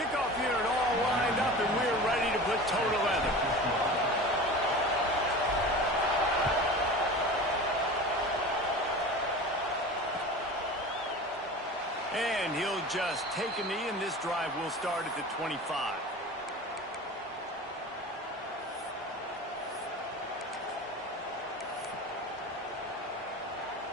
Kickoff unit all lined up, and we're ready to put toe to leather. And he'll just take a knee, and this drive will start at the 25.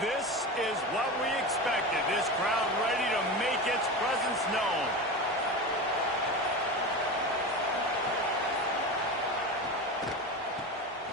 This is what we expected. This crowd ready to make its presence known.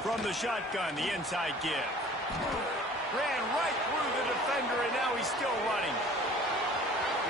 From the shotgun, the inside give. Ran right through the defender, and now he's still running.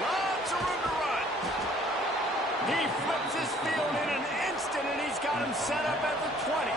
Lots of room to run. He flips his field in an instant, and he's got him set up at the 20.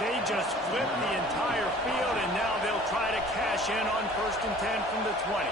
They just flipped the entire field, and now they'll try to cash in on 1st and 10 from the 20.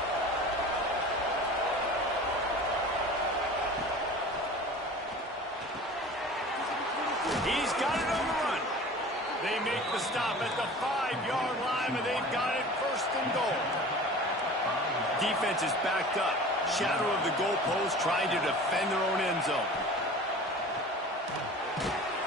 He's got it on the run. They make the stop at the 5-yard line, and they've got it 1st and goal. Defense is backed up. Shadow of the goalpost trying to defend their own end zone.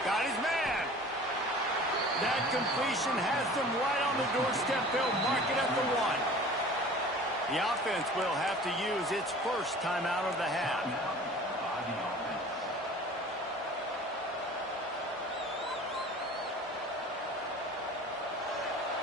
Got his man. That completion has them right on the doorstep. They'll mark it at the 1. The offense will have to use its first timeout of the half.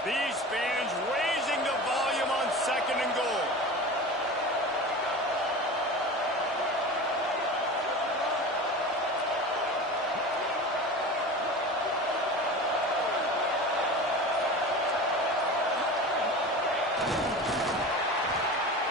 These fans raising the volume on 2nd and goal.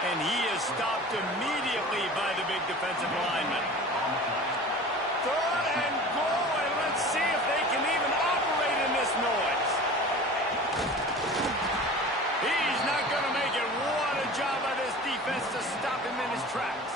And he is stopped immediately by the big defensive lineman. 3rd and goal, and let's see if they can even operate in this noise. He's not going to make it. What a job by this defense to stop him in his tracks.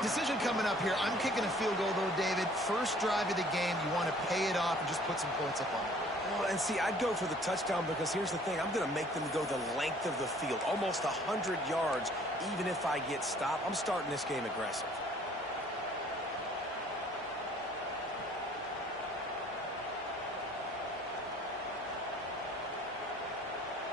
Decision coming up here. I'm kicking a field goal, though, David. First drive of the game. You want to pay it off and just put some points up on it. Well, and see, I'd go for the touchdown because here's the thing. I'm going to make them go the length of the field, almost 100 yards, even if I get stopped. I'm starting this game aggressive.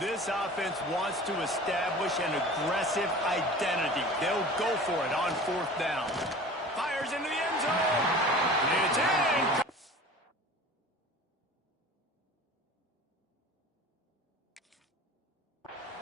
This offense wants to establish an aggressive identity. They'll go for it on 4th down. Fires into the end zone. It's in.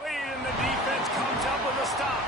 And the defense comes up with a stop.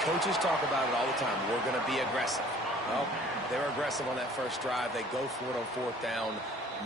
Coaches talk about it all the time. We're going to be aggressive. Well, they were aggressive on that first drive. They go for it on 4th down.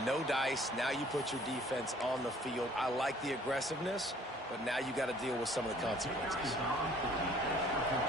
No dice. Now you put your defense on the field. I like the aggressiveness, but now you got to deal with some of the consequences.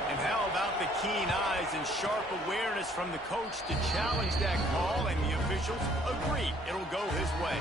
And how about the keen eyes and sharp awareness from the coach to challenge that call, and the officials agree it'll go his way.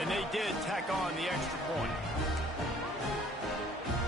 And they did tack on the extra point.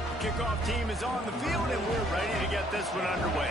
The kickoff team is on the field, and we're ready to get this one underway.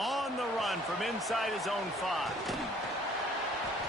On the run from inside his own 5.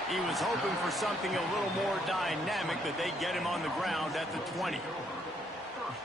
He was hoping for something a little more dynamic, but they get him on the ground at the 20. 1st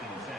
and 10.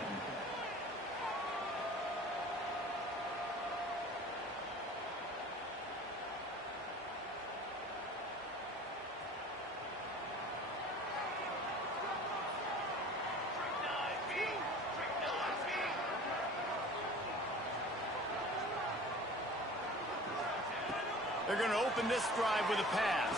They're going to open this drive with a pass.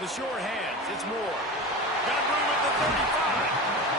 The short hands, it's Moore. Got room at the 35.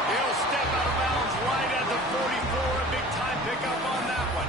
He'll step out of bounds right at the 44. A big-time pickup on that one.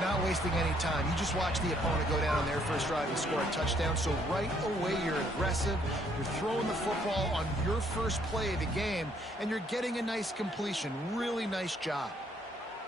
Not wasting any time. You just watch the opponent go down on their first drive and score a touchdown. So right away, you're aggressive. You're throwing the football on your first play of the game, and you're getting a nice completion. Really nice job.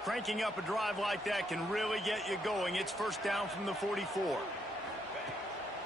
Cranking up a drive like that can really get you going. It's 1st down from the 44.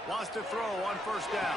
Wants to throw on 1st down.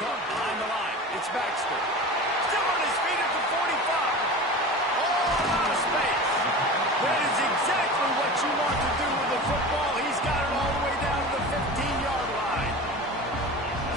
Caught behind the line. It's Baxter. Still on his feet at the 45. All out of space. That is exactly what you want to do with the football. He's got it all the way down to the 15-yard line.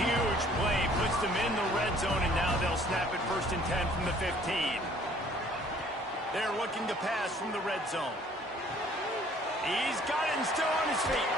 Huge play puts them in the red zone, and now they'll snap it 1st and 10 from the 15. They're looking to pass from the red zone. He's got it and still on his feet.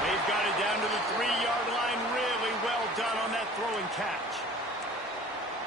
They've got it down to the 3-yard line. Really well done on that throw and catch.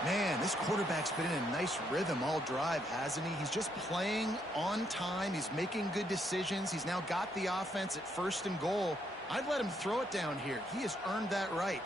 Man, this quarterback's been in a nice rhythm all drive, hasn't he? He's just playing on time. He's making good decisions. He's now got the offense at 1st and goal. I'd let him throw it down here. He has earned that right.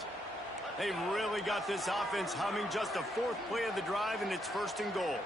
They've really got this offense humming. Just a 4th play of the drive, and it's 1st and goal.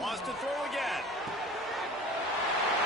Wants to throw again.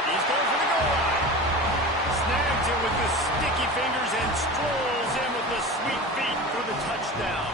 He's going for the goal line. Snags it with the sticky fingers and strolls in with the sweet feet for the touchdown.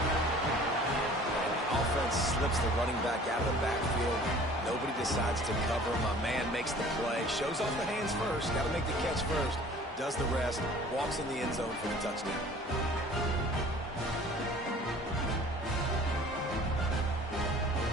Offense slips the running back out of the backfield. Nobody decides to cover him. My man makes the play. Shows off the hands first. Got to make the catch first. Does the rest. Walks in the end zone for the touchdown.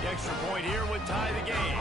The extra point here would tie the game.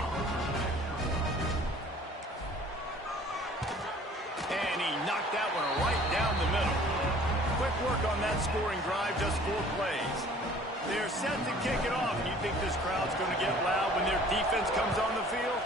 And he knocked that one right down the middle. Quick work on that scoring drive, just 4 plays. They're set to kick it off. You think this crowd's going to get loud when their defense comes on the field?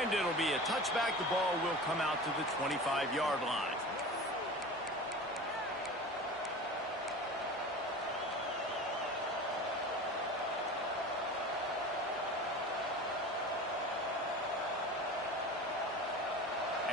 And it'll be a touchback. The ball will come out to the 25-yard line.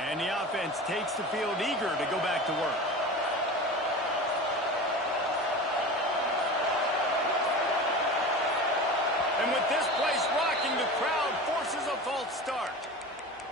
And the offense takes the field eager to go back to work. And with this place rocking, the crowd forces a false start.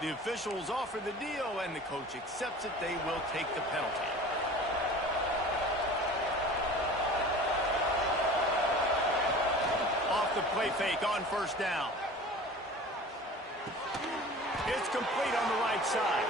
The officials offer the deal, and the coach accepts it. They will take the penalty. Off the play fake on 1st down. It's complete on the right side.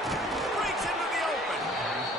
Breaks into the open.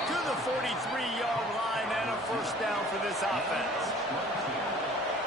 To the 43-yard line and a 1st down for this offense.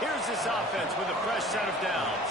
Here's this offense with a fresh set of downs.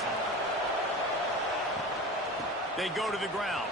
They go to the ground.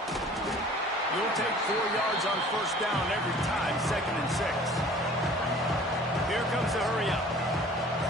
You'll take 4 yards on 1st down every time, 2nd and 6. Here comes the hurry up.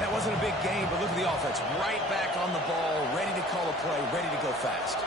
That wasn't a big game, but look at the offense. Right back on the ball, ready to call a play, ready to go fast.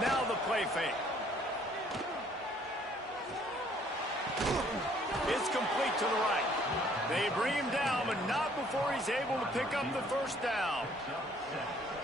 Now the play fake. It's complete to the right. They bring him down, but not before he's able to pick up the 1st down.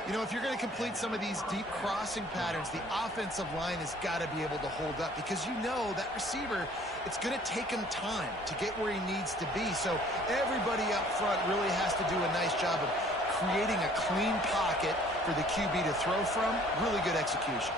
You know, if you're going to complete some of these deep crossing patterns, the offensive line has got to be able to hold up because you know that receiver, it's going to take him time to get where he needs to be. So everybody up front really has to do a nice job of creating a clean pocket for the QB to throw from. Really good execution.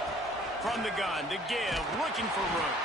From the gun to give, looking for room.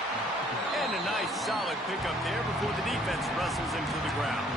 And a nice solid pickup there before the defense wrestles him to the ground.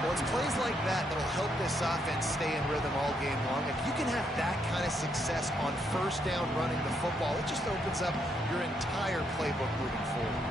Well, it's plays like that that'll help this offense stay in rhythm all game long. If you can have that kind of success on 1st down running the football, it just opens up your entire playbook moving forward.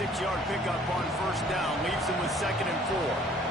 Six-yard pickup on 1st down leaves him with 2nd and 4.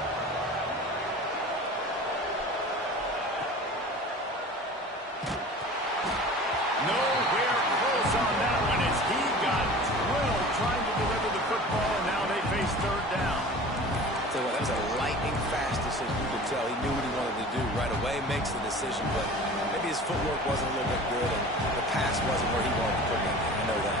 He knew what he wanted to do right away, makes the decision, but maybe his footwork wasn't a little bit good and the pass wasn't where he wanted to put it in. I know that.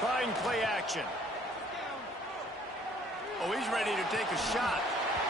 Trying play action. Oh, he's ready to take a shot.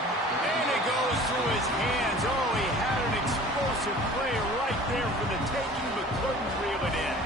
And it goes through his hands. Oh, he had an explosive play right there for the taking, but couldn't reel it in.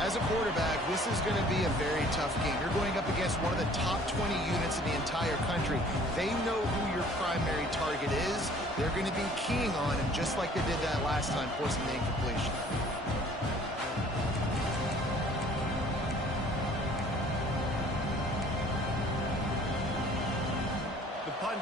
As a quarterback, this is going to be a very tough game. You're going up against one of the top 20 units in the entire country. They know who your primary target is. They're going to be keying on him just like they did that last time, forcing the incompletion.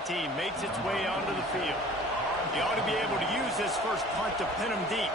team makes its way onto the field. He ought to be able to use this first punt to pin him deep.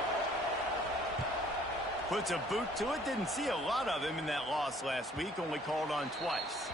Puts a boot to it. Didn't see a lot of him in that loss last week. Only called on twice.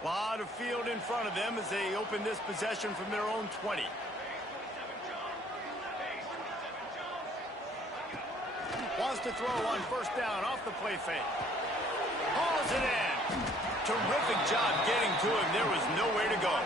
A lot of field in front of them as they open this possession from their own 20. Wants to throw on first down off the play fake. Hauls it in. Terrific job getting to him. There was nowhere to go.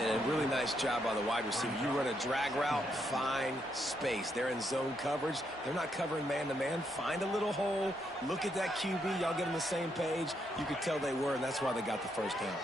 And a really nice job by the wide receiver. You run a drag route, find space. They're in zone coverage. They're not covering man-to-man. Find a little hole. Look at that QB. Y'all get on the same page. You could tell they were, and that's why they got the first down.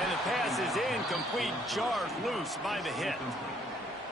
And the pass is incomplete. Jarred loose by the hit.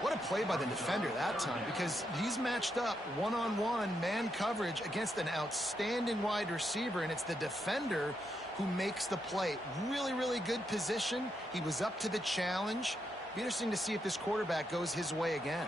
What a play by the defender that time, because he's matched up one-on-one man coverage against an outstanding wide receiver, and it's the defender who makes the play. Really, really good position. He was up to the challenge. Be interesting to see if this quarterback goes his way again.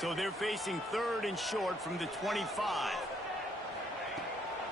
So they're facing third and short from the 25.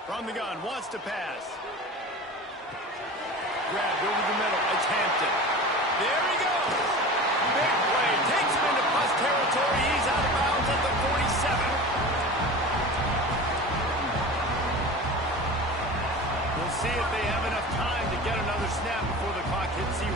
From the gun, wants to pass. Grabbed over the middle. It's Hampton. There he goes. Big play. Takes him into plus territory. He's out of bounds at the 47. We'll see if they have enough time to get another snap before the clock hits 0.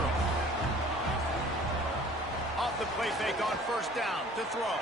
Off the play fake on first down to throw.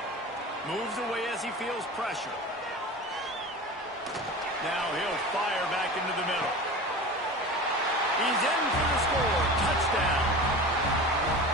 Moves away as he feels pressure. Now he'll fire back into the middle. He's in for the score. Touchdown.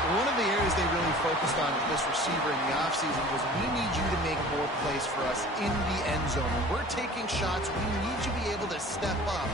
One of the areas they really focused on with this receiver in the offseason was, we need you to make more plays for us in the end zone. When we're taking shots, we need you to be able to step up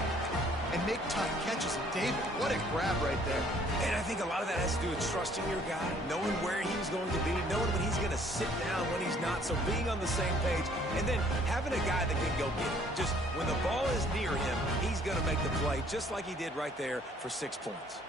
and make tough catches. And David, what a grab right there. And I think a lot of that has to do with trusting your guy, knowing where he's going to be, knowing when he's going to sit down, when he's not. So being on the same page, and then having a guy that can go get it. Just when the ball is near him, he's going to make the play, just like he did right there for 6 points.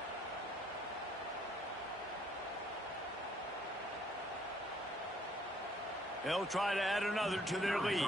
They'll try to add another to their lead.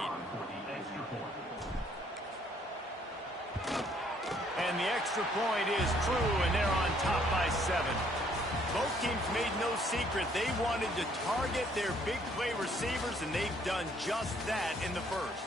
And the extra point is true, and they're on top by 7. Both teams made no secret. They wanted to target their big play receivers, and they've done just that in the first.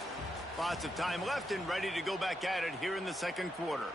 Lots of time left and ready to go back at it here in the second quarter.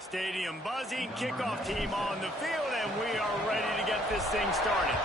Stadium buzzing, kickoff team on the field, and we are ready to get this thing started.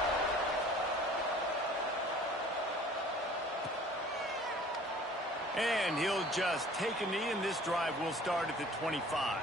And he'll just take a knee, and this drive will start at the 25.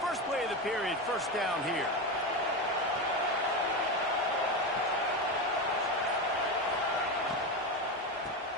First play of the period, first down here.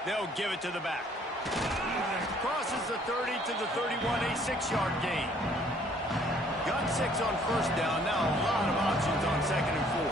They'll give it to the back. Crosses the 30 to the 31, a 6-yard gain. Got 6 on first down. Now a lot of options on second and 4.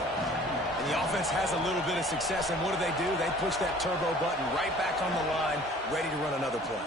And the offense has a little bit of success, and what do? They push that turbo button right back on the line, ready to run another play.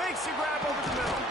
Makes the grab over the middle.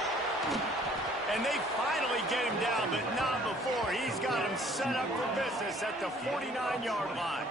And they finally get him down, but not before. He's got him set up for business at the 49-yard line.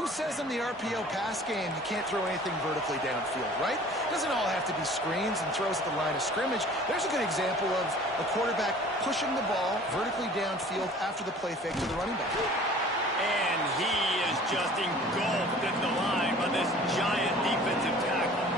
Who says in the RPO pass game you can't throw anything vertically downfield, right? It doesn't all have to be screens and throws at the line of scrimmage. There's a good example of a quarterback pushing the ball vertically downfield after the play fake to the running back. And he is just engulfed at the line by this giant defensive tackle.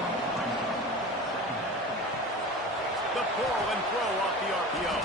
The pull and throw off the RPO.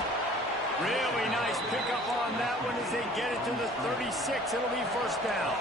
Really nice pickup on that one as they get it to the 36. It'll be first down.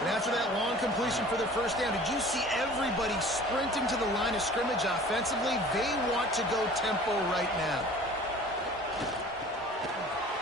And after that long completion for their first down, did you see everybody sprinting to the line of scrimmage offensively? They want to go tempo right now.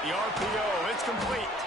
The RPO, it's complete.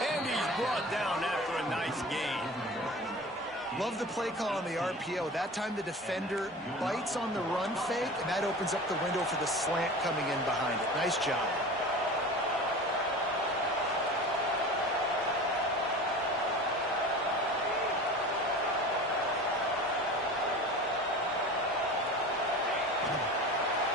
And he's brought down after a nice gain. Love the play call on the RPO. That time the defender bites on the run fake, and that opens up the window for the slant coming in behind it. Nice job.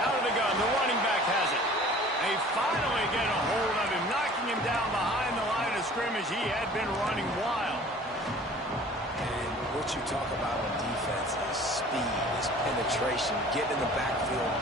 Out of the gun, the running back has it. They finally get a hold of him, knocking him down behind the line of scrimmage. He had been running wild. And what you talk about on defense is speed, is penetration, getting in the backfield,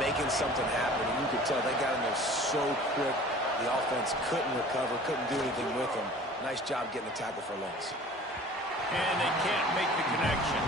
making something happen. And you could tell they got in there so quick. The offense couldn't recover, couldn't do anything with them. Nice job getting the tackle for loss. And they can't make the connection.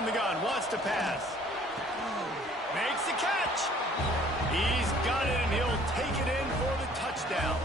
From the gun, wants to pass. Makes the catch. He's got it, and he'll take it in for the touchdown.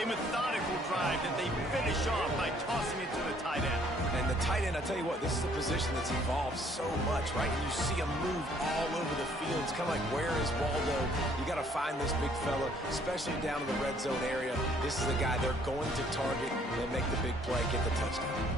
A methodical drive that they finish off by tossing it to the tight end. And the tight end, I tell you what, this is a position that's evolved so much, right? And you see him move all over the field. It's kind of like, where is Waldo? You got to find this big fella, especially down in the red zone area. This is the guy they're going to target. They make the big play, get the touchdown.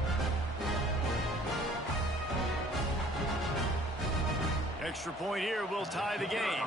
Extra point here will tie the game.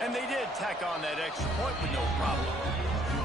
And they did tack on that extra point with no problem.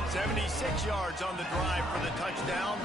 76 yards on the drive for the touchdown.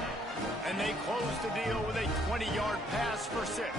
And they close the deal with a 20-yard pass for 6.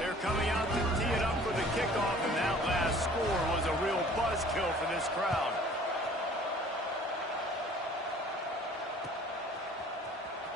They're coming out to tee it up for the kickoff, and that last score was a real buzzkill for this crowd.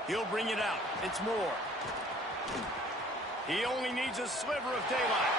He'll bring it out. It's Moore. He only needs a sliver of daylight.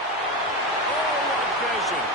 Oh, what vision.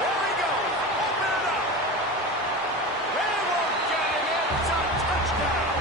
There he goes. Open it up. They won't get him in. It's a touchdown.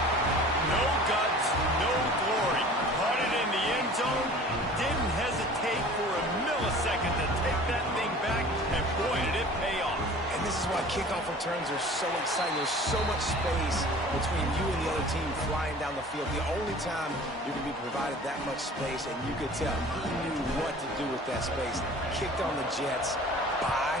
No guts, no glory. Caught it in the end zone. Didn't hesitate for a millisecond to take that thing back. And boy, did it pay off. And this is why kickoff returns are so exciting. There's so much space between you and the other team flying down the field. The only time you're going to be provided that much space, and you could tell he knew what to do with that space. Kicked on the Jets by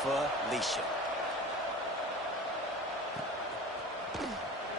Felicia.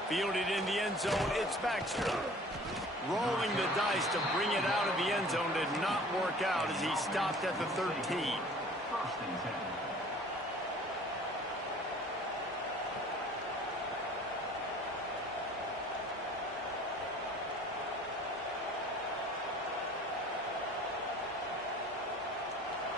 Fielded in the end zone, it's Baxter. Rolling the dice to bring it out of the end zone did not work out as he stopped at the 13.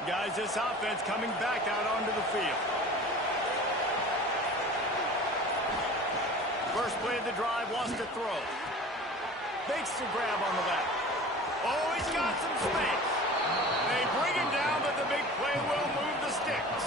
Guys, this offense coming back out onto the field. First play of the drive, wants to throw. Makes the grab on the left. Oh, he's got some space. They bring him down, but the big play will move the sticks.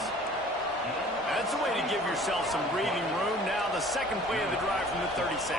That's a way to give yourself some breathing room. Now the second play of the drive from the 36.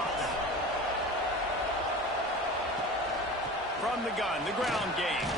From the gun, the ground game.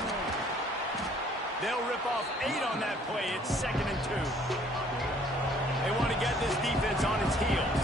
They'll rip off 8 on that play. It's 2nd and 2. They want to get this defense on its heels.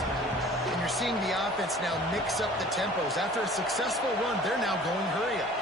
And you're seeing the offense now mix up the tempos. After a successful run, they're now going hurry up.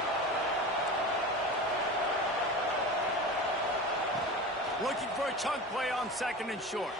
Looking for a chunk play on 2nd and short.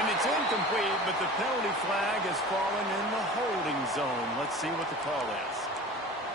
And it's incomplete, but the penalty flag has fallen in the holding zone. Let's see what the call is.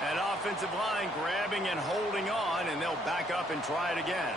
That offensive line grabbing and holding on, and they'll back up and try it again.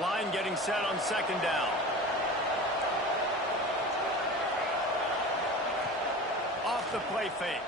Line getting set on 2nd down. Off the play fake.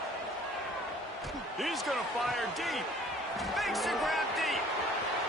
He's going to fire deep. Makes a grab deep.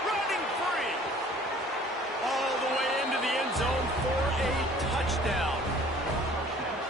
Running free. All the way into the end zone for a touchdown. down.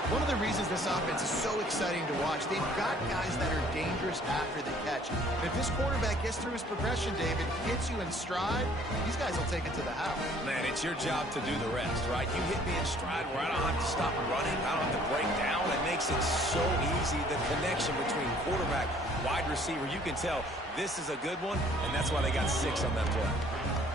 One of the reasons this offense is so exciting to watch, they've got guys that are dangerous after the catch. And if this quarterback gets through his progression, David, hits you in stride, these guys will take it to the house. Man, it's your job to do the rest, right? You hit me in stride where I don't have to stop running. I don't have to break down. It makes it so easy. The connection between quarterback, wide receiver, you can tell this is a good one, and that's why they got 6 on that play.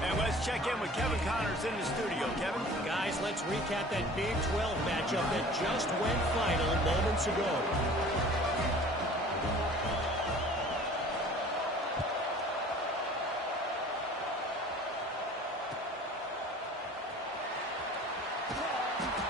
And let's check in with Kevin Connors in the studio. Kevin? Guys, let's recap that Big 12 matchup that just went final moments ago.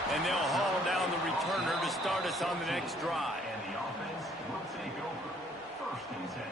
And they'll haul down the returner to start us on the next drive. And the offense will take over. 1st and 10.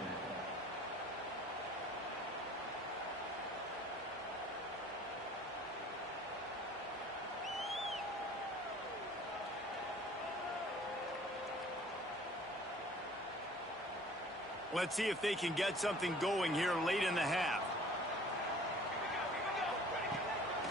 Let's see if they can get something going here late in the half.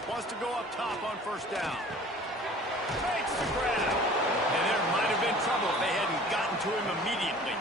Wants to go up top on 1st down. Makes the grab. And there might have been trouble if they hadn't gotten to him immediately.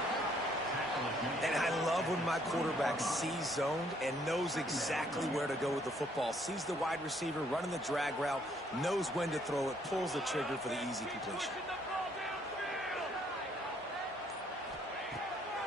And I love when my quarterback sees zoned and knows exactly where to go with the football. Sees the wide receiver running the drag route, knows when to throw it, pulls the trigger for the easy completion.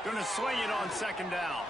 Going to swing it on 2nd down.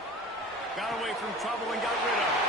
Got away from trouble and got rid of it.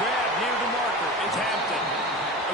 Grab near the marker. It's Hampton.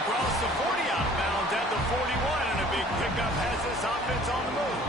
Across the 40 outbound at the 41, and a big pickup has this offense on the move.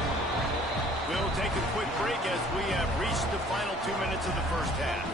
We'll take a quick break as we have reached the final 2 minutes of the 1st half.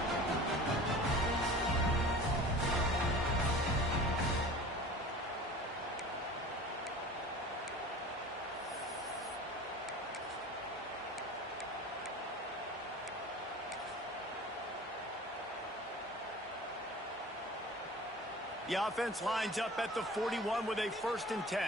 The offense lines up at the 41 with a 1st and 10.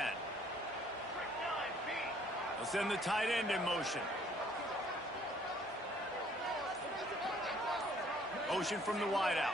They'll send the tight end in motion. Motion from the wideout.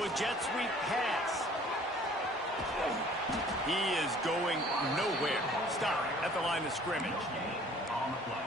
With jet sweep pass. He is going nowhere. Stop at the line of scrimmage.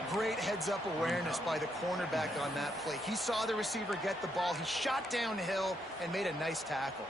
Great heads-up awareness by the cornerback on that play. He saw the receiver get the ball. He shot downhill and made a nice tackle.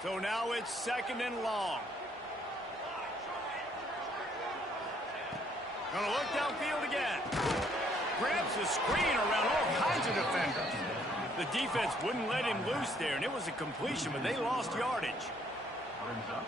So now it's 2nd and long. Gonna look downfield again. Grabs the screen around all kinds of defenders. The defense wouldn't let him loose there, and it was a completion, but they lost yardage.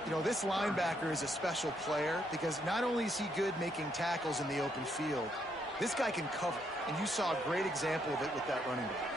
You know, this linebacker is a special player because not only is he good making tackles in the open field, this guy can cover, and you saw a great example of it with that running back.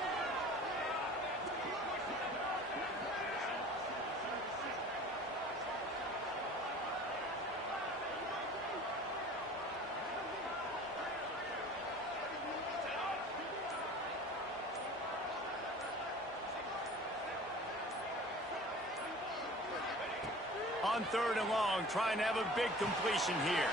On 3rd and long, trying to have a big completion here.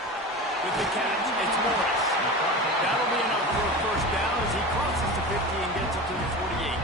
With the catch, it's Morris. That'll be enough for a 1st down as he crosses the 50 and gets it to the 48.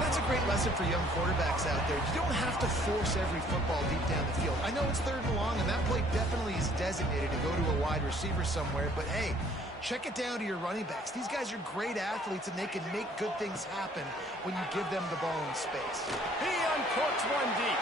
That's a great lesson for young quarterbacks out there. You don't have to force every football deep down the field. I know it's 3rd and long, and that play definitely is designated to go to a wide receiver somewhere, but hey, check it down to your running backs. These guys are great athletes, and they can make good things happen when you give them the ball in space. He uncorks one deep.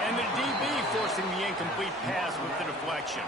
And the DB forcing the incomplete pass with the deflection.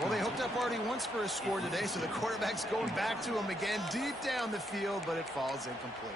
Well, they hooked up already once for a score today, so the quarterback's going back to him again deep down the field, but it falls incomplete.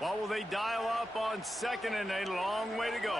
What will they dial up on 2nd and a long way to go?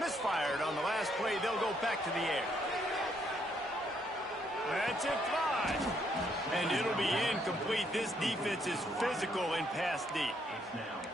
Misfired on the last play. They'll go back to the air. That's it, 5. And it'll be incomplete. This defense is physical and pass deep.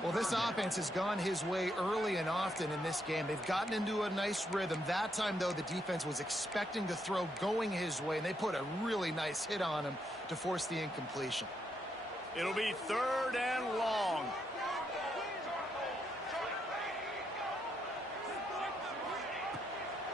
Well, this offense has gone his way early and often in this game. They've gotten into a nice rhythm. That time, though, the defense was expecting to throw going his way, and they put a really nice hit on him to force the incompletion. It'll be 3rd and long.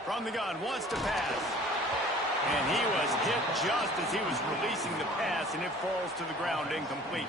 From the gun, wants to pass. And he was hit just as he was releasing the pass, and it falls to the ground incomplete.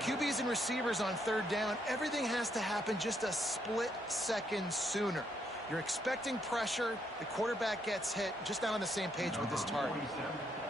QBs and receivers on third down, everything has to happen just a split second sooner. You're expecting pressure, the quarterback gets hit, just not on the same page with this target.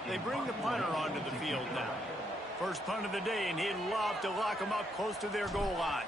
They bring the punter onto the field now. First punt of the day, and he'd love to lock them up close to their goal line.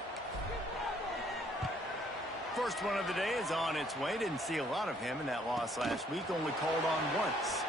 First one of the day is on its way. Didn't see a lot of him in that loss last week, only called on once.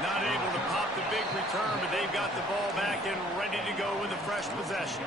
Not able to pop the big return, but they've got the ball back and ready to go with a fresh possession.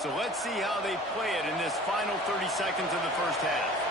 So let's see how they play it in this final 30 seconds of the first half.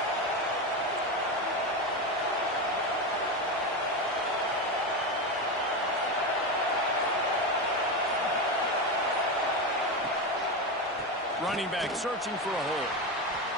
Running back searching for a hole.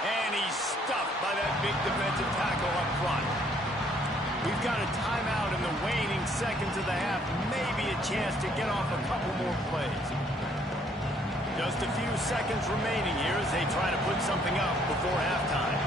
And he's stuffed by that big defensive tackle up front. We've got a timeout in the waning seconds of the half. Maybe a chance to get off a couple more plays. Just a few seconds remaining here as they try to put something up before halftime.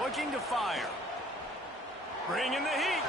Looking to fire. Bringing the heat.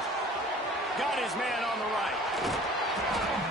Got his man on the right.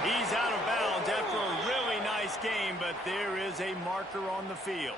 He's out of bounds after a really nice game, but there is a marker on the field.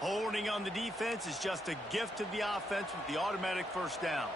Holding on the defense is just a gift to the offense with the automatic first down.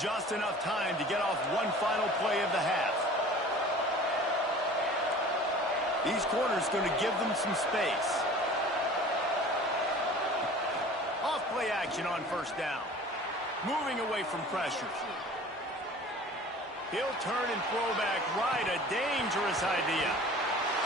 Just enough time to get off one final play of the half. These corners going to give them some space. Off-play action on first down. Moving away from pressure. He'll turn and throw back right. A dangerous idea.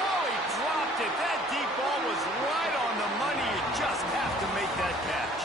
Oh, he dropped it. That deep ball was right on the money. You just have to make that catch.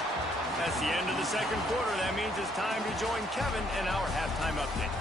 That's the end of the second quarter. That means it's time to join Kevin in our halftime update.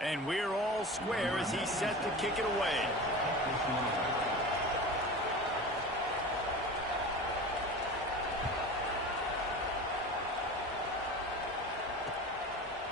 And we're all square as he's set to kick it away.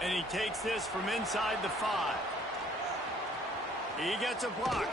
And he takes this from inside the 5. He gets a block.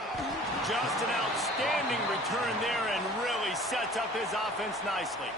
Just an outstanding return there and really sets up his offense nicely.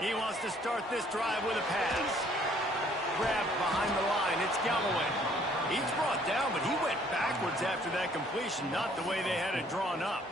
He wants to start this drive with a pass. Grabbed behind the line. It's Galloway. He's brought down, but he went backwards after that completion, not the way they had it drawn up.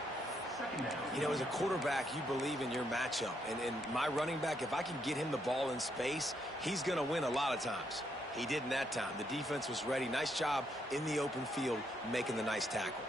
You know, as a quarterback, you believe in your matchup. And my running back, if I can get him the ball in space, he's going to win a lot of times. He didn't that time. The defense was ready. Nice job in the open field making the nice tackle.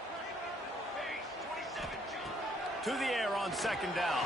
To the air on second down.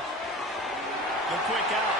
The quick out.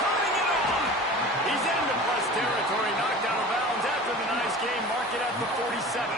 Turning it on. He's into plus territory, knocked out of bounds after the nice game. Mark it at the 47.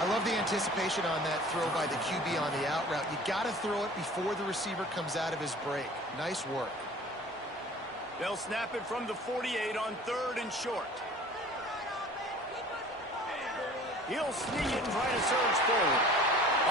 I love the anticipation on that throw by the QB on the out route. You got to throw it before the receiver comes out of his break. Nice work. They'll snap it from the 48 on third and short. He'll sneak it and try to surge forward.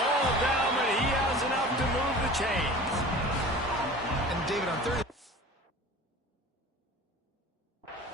All down, but he has enough to move the chains. And David, on third,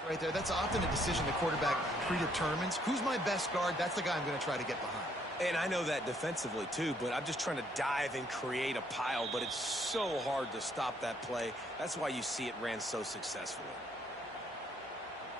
right there, that's often a decision the quarterback predetermines. Who's my best guard? That's the guy I'm going to try to get behind. And I know that defensively, too, but I'm just trying to dive and create a pile, but it's so hard to stop that play. That's why you see it ran so successfully.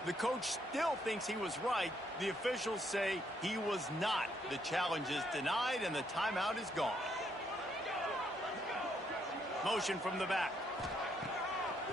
The coach still thinks he was right. The officials say he was not. The challenge is denied, and the timeout is gone. Motion from the back.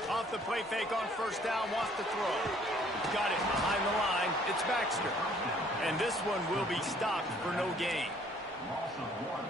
Off the play fake on first down, wants to throw. Got it behind the line. It's Baxter. And this one will be stopped for no gain.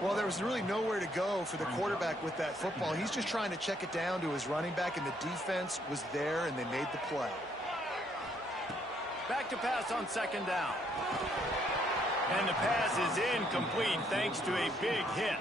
Well, there was really nowhere to go for the quarterback with that football. He's just trying to check it down to his running back, and the defense was there, and they made the play. Back to pass on second down. And the pass is incomplete thanks to a big hit.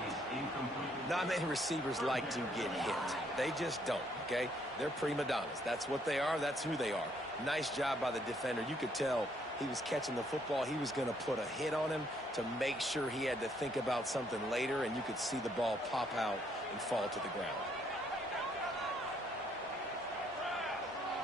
Not many receivers like to get hit. They just don't, okay? They're prima donnas. That's what they are. That's who they are. Nice job by the defender. You could tell he was catching the football. He was going to put a hit on him to make sure he had to think about something later, and you could see the ball pop out and fall to the ground.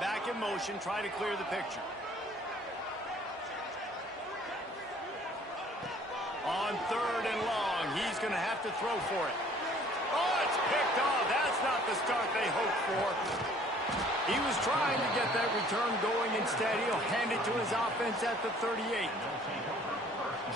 Back in motion, try to clear the picture. On 3rd and long, he's going to have to throw for it. Oh, it's picked off. That's not the start they hoped for. He was trying to get that return going. Instead, he'll hand it to his offense at the 38.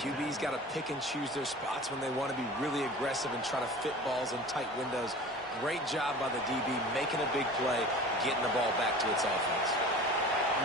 QB's got to pick and choose their spots when they want to be really aggressive and try to fit balls in tight windows. Great job by the DB making a big play, getting the ball back to its offense.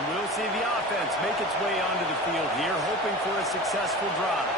And we'll see the offense make its way onto the field here, hoping for a successful drive.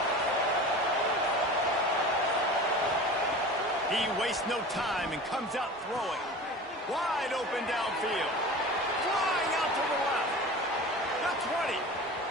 He wastes no time and comes out throwing. Wide open downfield. Flying out to the left. The 20.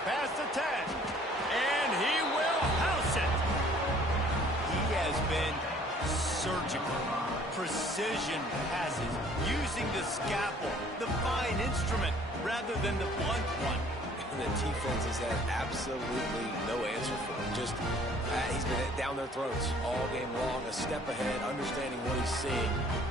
Past the 10. And he will house it. He has been surgical. Precision passes. Using the scalpel. The fine instrument rather than the blunt one. And the defense has had absolutely no answer for him. Just, he's been down their throats all game long, a step ahead, understanding what he's seeing,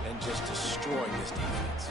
and just destroying this defense.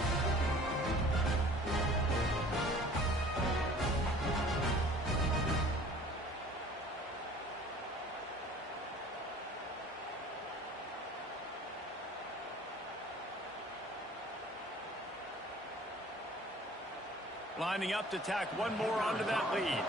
Lining up to tack one more onto that lead.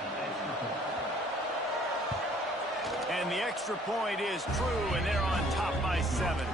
And the extra point is true, and they're on top by 7.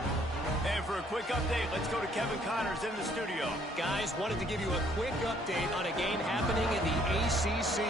And for a quick update, let's go to Kevin Connors in the studio. Guys, wanted to give you a quick update on a game happening in the ACC.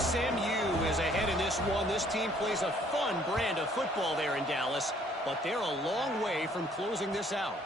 SMU is ahead in this one. This team plays a fun brand of football there in Dallas, but they're a long way from closing this out.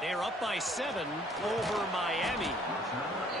They're up by 7 over Miami.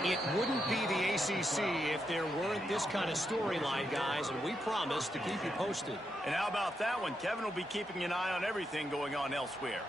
It wouldn't be the ACC if there weren't this kind of storyline, guys, and we promise to keep you posted. And how about that one? Kevin will be keeping an eye on everything going on elsewhere.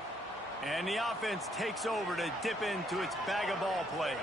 And the offense takes over to dip into its bag of ball plays.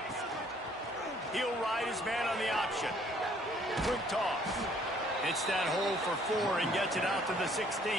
He'll ride his man on the option. Quick toss. Hits that hole for 4 and gets it out to the 16.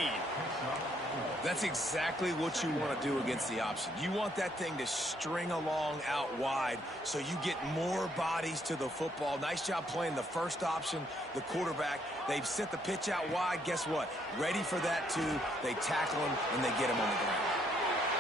That's exactly what you want to do against the option. You want that thing to string along out wide so you get more bodies to the football. Nice job playing the first option, the quarterback. They've sent the pitch out wide. Guess what? Ready for that, too. They tackle him, and they get him on the ground.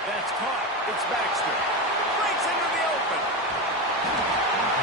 That's caught. It's Baxter. Breaks into the open.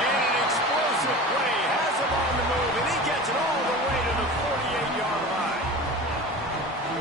And an explosive play has him on the move, and he gets it all the way to the 48-yard line.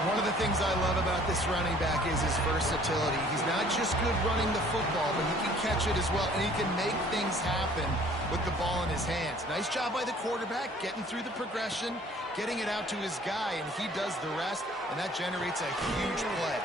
One of the things I love about this running back is his versatility. He's not just good running the football, but he can catch it as well, and he can make things happen with the ball in his hands. Nice job by the quarterback, getting through the progression, getting it out to his guy, and he does the rest, and that generates a huge play.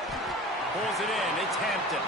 Pulls it in. It's Hampton.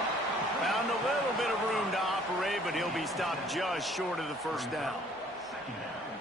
Found a little bit of room to operate, but he'll be stopped just short of the first down.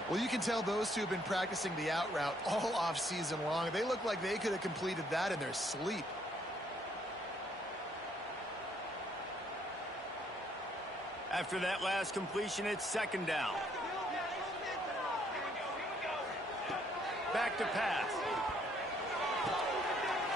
Well, you can tell those two have been practicing the out route all off-season long. They look like they could have completed that in their sleep. After that last completion, it's 2nd down. Back to pass.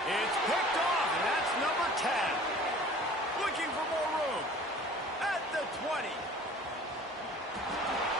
It's picked off, and that's number 10. Looking for more room. At the 20.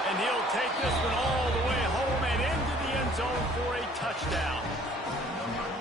And he'll take this one all the way home and into the end zone for a touchdown.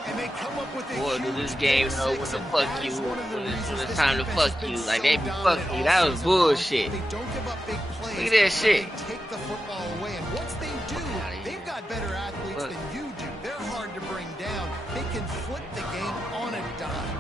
And they come up with a boy, do this game know when to fuck you, when it's time to fuck you. Like, they be fucking you. That was bullshit. They don't give up big plays. Look at that shit. They take the football away, and once they do, they've got better athletes than you do. They're hard to bring down. They can flip the game on a dime.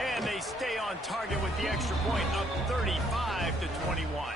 And they stay on target with the extra point, up 35-21.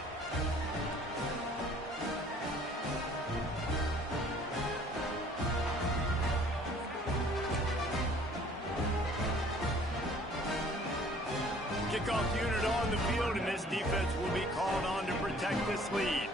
Kickoff unit on the field, and this defense will be called on to protect this lead.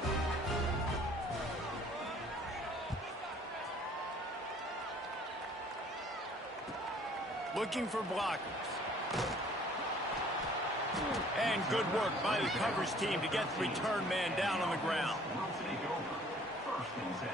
Looking for blockers. And good work by the coverage team to get the return man down on the ground. Will take over. First and 10.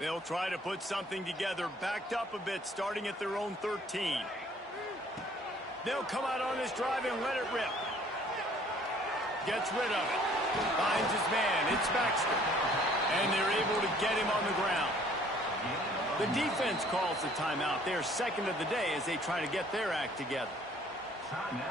They'll try to put something together, backed up a bit, starting at their own 13. They'll come out on this drive and let it rip. Gets rid of it. Finds his man. It's Baxter. And they're able to get him on the ground. The defense calls the timeout. They're second of the day as they try to get their act together. Timeout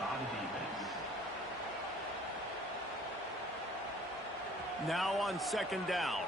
by the defense. Now on second down.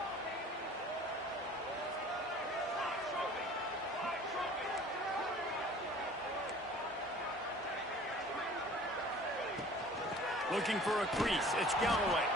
Looking for a crease. It's Galloway.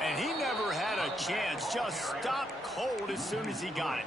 And he never had a chance. Just stopped cold as soon as he got it.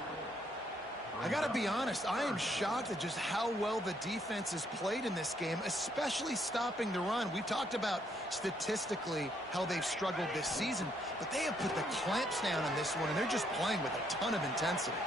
I got to be honest, I am shocked at just how well the defense has played in this game, especially stopping the run. We talked about statistically how they've struggled this season, but they have put the clamps down on this one, and they're just playing with a ton of intensity.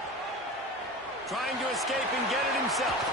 Trying to escape and get it himself.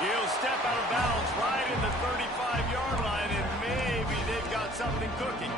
He'll step out of bounds right in the 35-yard line, and maybe they've got something cooking.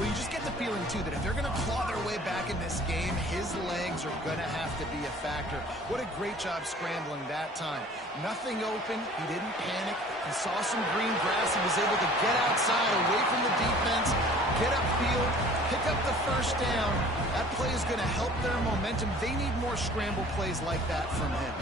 Well, you just get the feeling, too, that if they're going to claw their way back in this game, his legs are going to have to be a factor. What a great job scrambling that time. Nothing open. He didn't panic. He saw some green grass. He was able to get outside, away from the defense, get upfield, pick up the first down. That play is going to help their momentum. They need more scramble plays like that from him.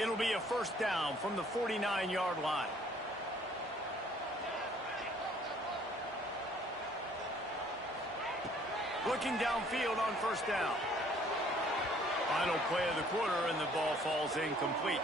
It'll be a first down from the 49-yard line. Looking downfield on first down. Final play of the quarter, and the ball falls incomplete.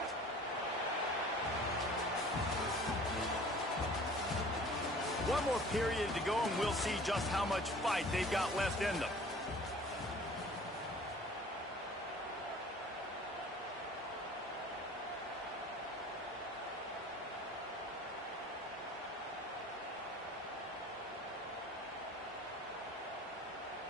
One more period to go, and we'll see just how much fight they've got left in them.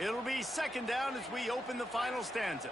It'll be second down as we open the final stanza.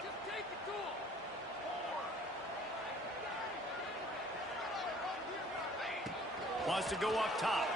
Wants to go up top.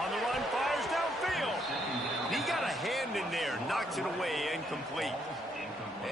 On the run, fires downfield. He got a hand in there, knocks it away, incomplete.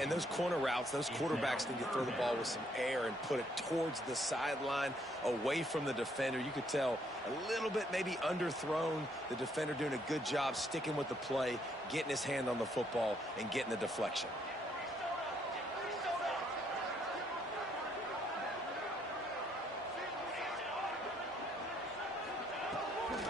And those corner routes, those quarterbacks need to throw the ball with some air and put it towards the sideline, away from the defender. You could tell a little bit maybe underthrown. The defender doing a good job sticking with the play, getting his hand on the football, and getting the deflection.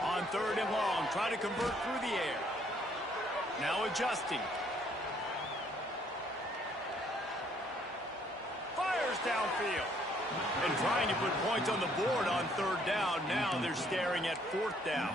On third and long, try to convert through the air. Now adjusting. Fires downfield. And trying to put points on the board on third down. Now they're staring at fourth down.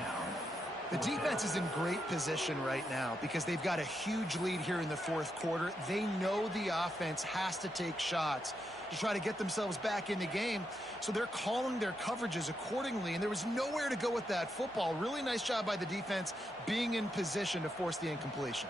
The defense is in great position right now because they've got a huge lead here in the fourth quarter. They know the offense has to take shots to try to get themselves back in the game. So they're calling their coverages accordingly, and there was nowhere to go with that football. Really nice job by the defense being in position to force the incompletion.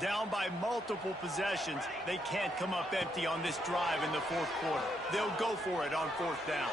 Down by multiple possessions, they can't come up empty on this drive in the fourth quarter. They'll go for it on fourth down.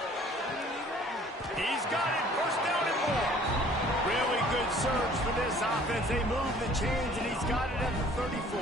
He's got it, first down and more. Really good surge for this offense. They move the chains, and he's got it at the 34.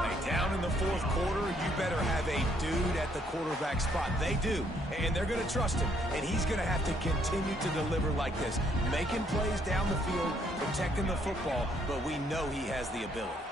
Hey, down in the fourth quarter, you better have a dude at the quarterback spot. They do, and they're going to trust him, and he's going to have to continue to deliver like this, making plays down the field, protecting the football, but we know he has the ability.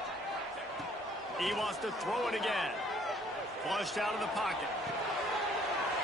He wants to throw it again. Flushed out of the pocket.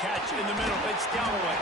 Catch in the middle. It's Galloway.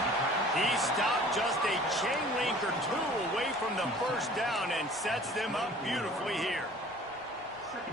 He stopped just a chain link or two away from the first down and sets them up beautifully here.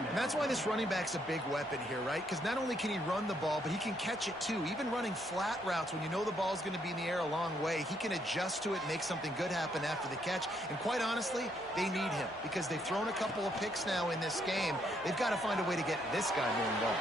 And that's why this running back's a big weapon here, right? Because not only can he run the ball, but he can catch it too. Even running flat routes when you know the ball's going to be in the air a long way, he can adjust to it and make something good happen after the catch. And quite honestly, they need him because they've thrown a couple of picks now in this game. They've got to find a way to get this guy more involved.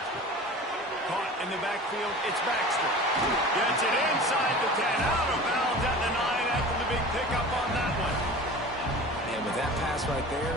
Caught in the backfield, it's Baxter. Gets it inside the 10, out of bounds at the 9 after the big pickup on that one. And with that pass right there,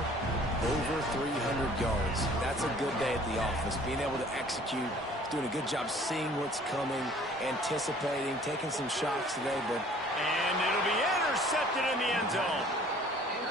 over 300 yards. That's a good day at the office. Being able to execute, doing a good job seeing what's coming, anticipating, taking some shots today. And it'll be intercepted in the end zone.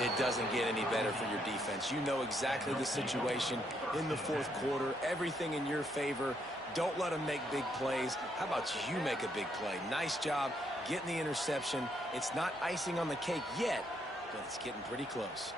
It doesn't get any better for your defense. You know exactly the situation in the fourth quarter. Everything in your favor. Don't let them make big plays. How about you make a big play? Nice job getting the interception. It's not icing on the cake yet, but it's getting pretty close.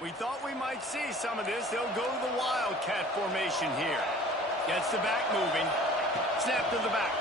We thought we might see some of this. They'll go to the Wildcat formation here. Gets the back moving. Snap to the back.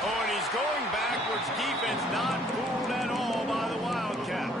Oh, and he's going backwards. Defense not fooled at all by the Wildcat.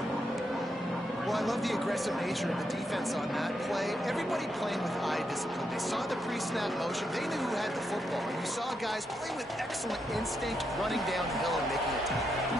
Well, I love the aggressive nature of the defense on that play. Everybody playing with eye discipline. They saw the pre-snap motion. They knew who had the football. You saw guys play with excellent instinct, running downhill and making a tackle.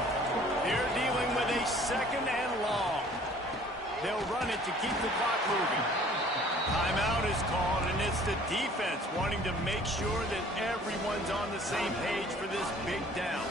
They're dealing with a second and long. They'll run it to keep the clock moving. Timeout is called, and it's the defense wanting to make sure that everyone's on the same page for this big down.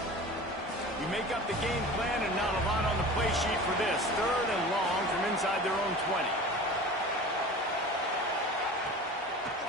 You make up the game plan and not a lot on the play sheet for this. Third and long from inside their own 20.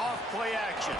Off play action.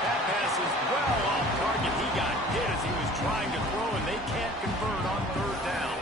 That pass is well off target. He got hit as he was trying to throw, and they can't convert on third down.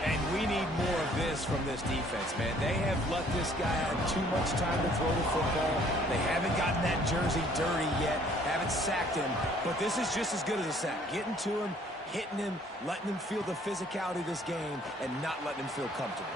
And we need more of this from this defense, man. They have let this guy have too much time to throw the football. They haven't gotten that jersey dirty yet, haven't sacked him, but this is just as good as a sack. Getting to him, hitting him, letting him feel the physicality of this game, and not letting him feel comfortable.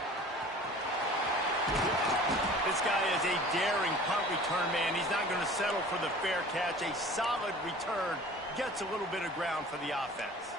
This guy is a daring punt return man. He's not going to settle for the fair catch. A solid return gets a little bit of ground for the offense.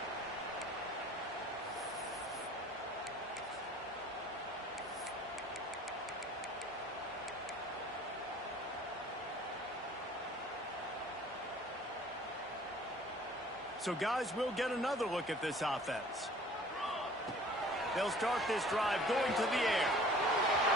So, guys, we'll get another look at this offense. They'll start this drive going to the air.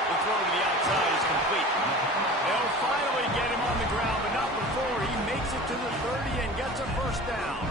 The throw to the outside is complete. They'll finally get him on the ground, but not before he makes it to the 30 and gets a first down.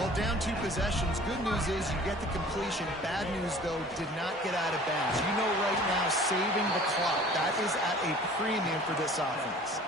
Well, down 2 possessions. Good news is you get the completion. Bad news, though, did not get out of bounds. You know right now, saving the clock, that is at a premium for this offense.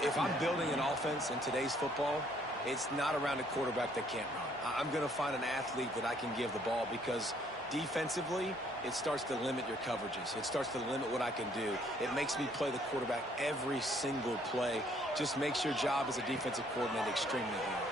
If I'm building an offense in today's football, it's not around a quarterback that can't run. I'm going to find an athlete that I can give the ball because defensively, it starts to limit your coverages. It starts to limit what I can do. It makes me play the quarterback every single play. Just makes your job as a defensive coordinator extremely hard.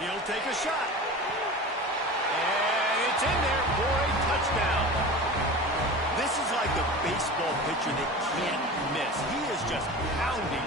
He'll take a shot. And it's in there for a touchdown. This is like the baseball pitcher that can't miss. He is just pounding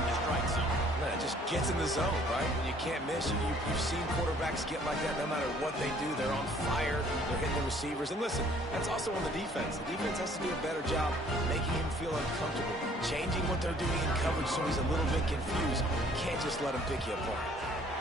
the strike zone. Man, it just gets in the zone, right? You can't miss. You've seen quarterbacks get like that no matter what they do. They're on fire. They're hitting the receivers. And listen, that's also on the defense. The defense has to do a better job making him feel uncomfortable, changing what they're doing in coverage so he's a little bit confused. You can't just let him pick you apart.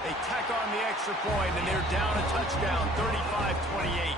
They tack on the extra point, and they're down a touchdown, 35-28.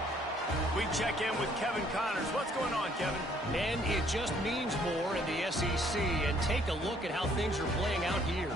We check in with Kevin Connors. What's going on, Kevin? And it just means more in the SEC. And take a look at how things are playing out here.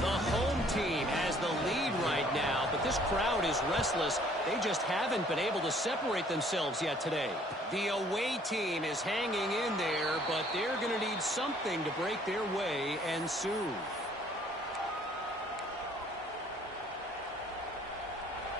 The home team has the lead right now, but this crowd is restless. They just haven't been able to separate themselves yet today. The away team is hanging in there, but they're going to need something to break their way, and soon.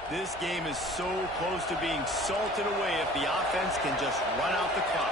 This game is so close to being salted away if the offense can just run out the clock.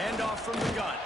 Handoff from the gun.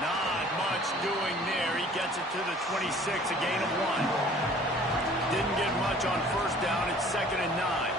Not much doing there. He gets it to the 26, a gain of 1. Didn't get much on first down. It's 2nd and 9.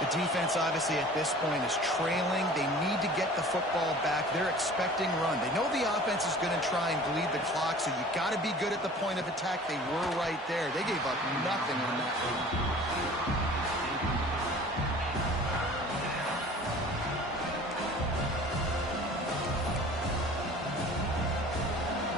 The defense, obviously, at this point is trailing. They need to get the football back. They're expecting run. They know the offense is going to try and bleed the clock, so you got to be good at the point of attack. They were right there. They gave up nothing on that one.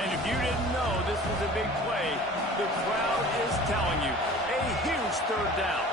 And if you didn't know this was a big play, The crowd is telling you, a huge third down.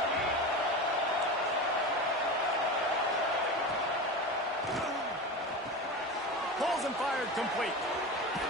Pulls and fired complete.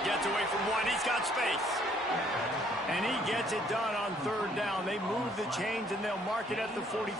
Gets away from one. He's got space. And he gets it done on third down. They move the chains, and they'll mark it at the 44.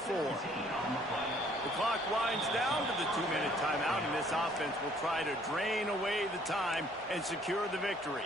The clock winds down to the 2-minute timeout, and this offense will try to drain away the time and secure the victory.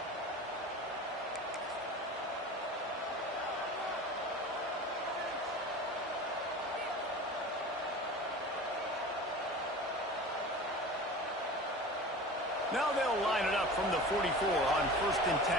Now they'll line it up from the 44 on 1st and 10.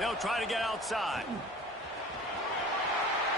They'll try to get outside.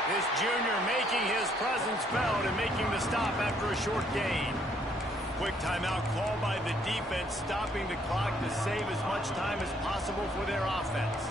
This junior making his presence felt and making the stop after a short gain. Quick timeout called by the defense, stopping the clock to save as much time as possible for their offense.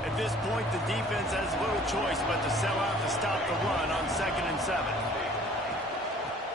At this point, the defense has little choice but to sell out to stop the run on 2nd and 7.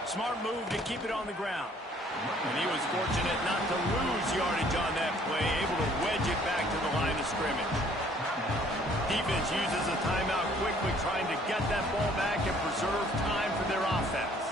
Smart move to keep it on the ground. And he was fortunate not to lose yardage on that play, able to wedge it back to the line of scrimmage. Defense uses a timeout quickly, trying to get that ball back and preserve time for their offense.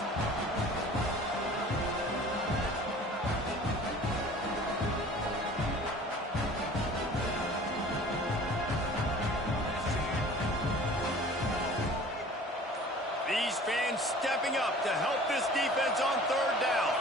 These fans stepping up to help this defense on third down.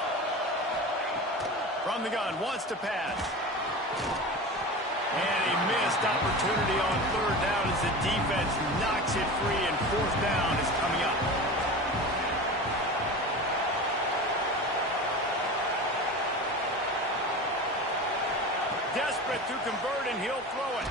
From the gun, wants to pass. And a missed opportunity on third down as the defense knocks it free, and 4th down is coming up. Desperate to convert, and he'll throw it.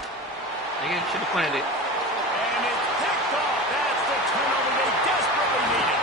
Again, should have planned it. And it's picked off. That's the turnover they desperately needed.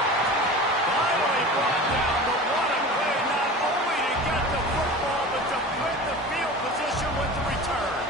Finally brought down, but what a play, not only to get the football, but to flip the field position with the return.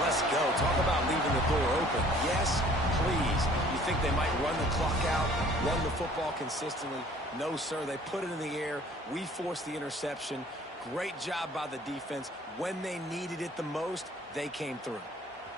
Let's go. Talk about leaving the door open. Yes, please. You think they might run the clock out, run the football consistently? No, sir. They put it in the air. We forced the interception. Great job by the defense. When they needed it the most, they came through.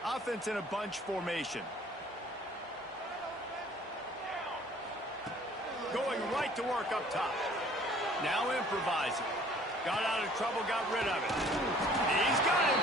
Offense in a bunch formation. Going right to work up top. Now improvising. Got out of trouble, got rid of it. He's got him.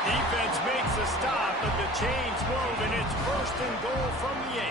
Defense makes a stop, but the chains move, and it's 1st and goal from the 8.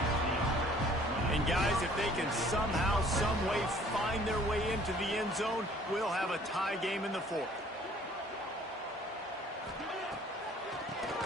And guys, if they can somehow, some way find their way into the end zone, we'll have a tie game in the 4th.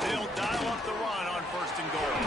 They'll dial up the run on 1st and goal.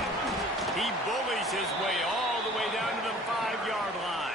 He bullies his way all the way down to the 5-yard line.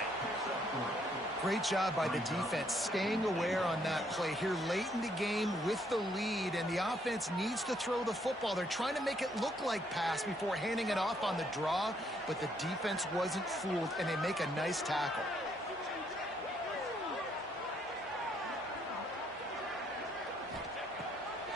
Great job by the defense staying aware on that play here late in the game with the lead, and the offense needs to throw the football. They're trying to make it look like pass before handing it off on the draw, but the defense wasn't fooled, and they make a nice tackle.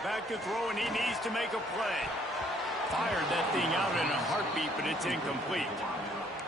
Back to throw, and he needs to make a play. Fired that thing out in a heartbeat, but it's incomplete.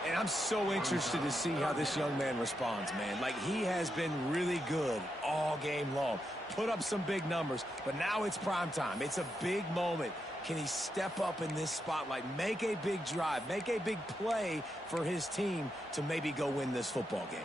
And I'm so interested to see how this young man responds, man. Like, he has been really good all game long. Put up some big numbers, but now it's prime time. It's a big moment. Can he step up in this spotlight, make a big drive, make a big play for his team to maybe go win this football game?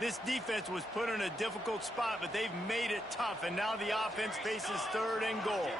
This defense was put in a difficult spot, but they've made it tough, and now the offense faces 3rd and goal.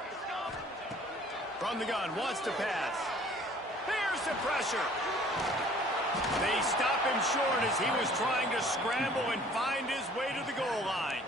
From the gun, wants to pass. Here's the pressure. They stop him short as he was trying to scramble and find his way to the goal line.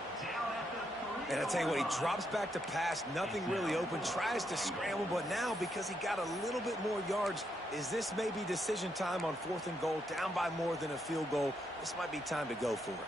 And I tell you what, he drops back to pass, nothing really open, tries to scramble, but now because he got a little bit more yards, is this maybe decision time on 4th and goal, down by more than a field goal? This might be time to go for it.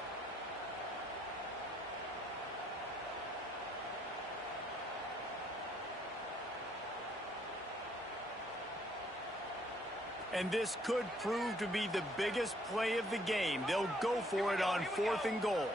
And this could prove to be the biggest play of the game. They'll go for it on 4th and goal.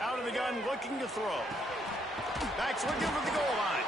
Out of the gun, looking to throw. Backs looking for the goal line.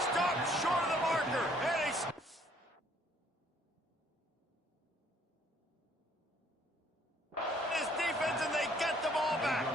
Stopped short of the marker. And his defense, and they get the ball back.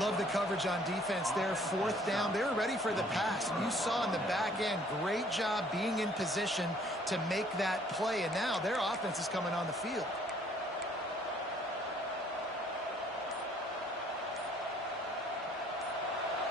Love the coverage on defense there. Fourth down. They were ready for the pass. And you saw in the back end, great job being in position to make that play. And now their offense is coming on the field.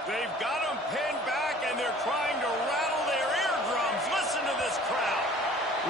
They've got them pinned back, and they're trying to rattle their eardrums. Listen to this crowd.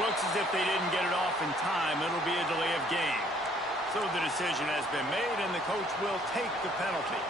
Looks as if they didn't get it off in time. It'll be a delay of game. So the decision has been made, and the coach will take the penalty.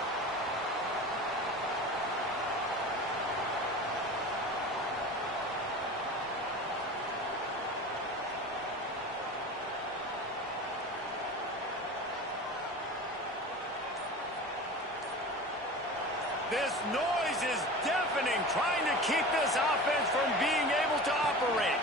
This noise is deafening, trying to keep this offense from being able to operate.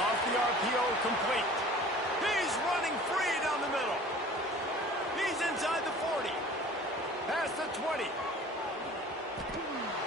Off the RPO, complete. He's running free down the middle. He's inside the 40. Past the 20.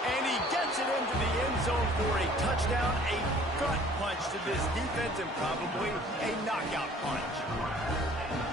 And he gets it into the end zone for a touchdown, a gut punch to this defense, and probably a knockout punch.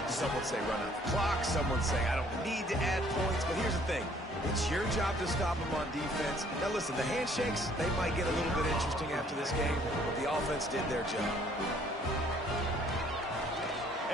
Some would say run out the clock. Some would say I don't need to add points. But here's the thing. It's your job to stop them on defense. Now, listen, the handshakes, they might get a little bit interesting after this game, but the offense did their job.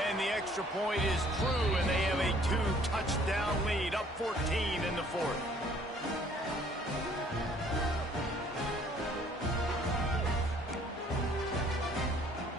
And the extra point is true, and they have a 2-touchdown lead, up 14 in the fourth.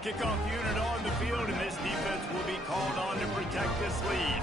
Kickoff unit on the field, and this defense will be called on to protect this lead.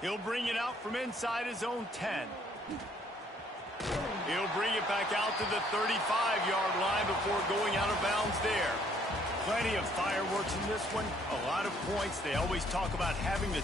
He'll bring it out from inside his own 10. He'll bring it back out to the 35-yard line before going out of bounds there. Plenty of fireworks in this one. A lot of points. They always talk about having the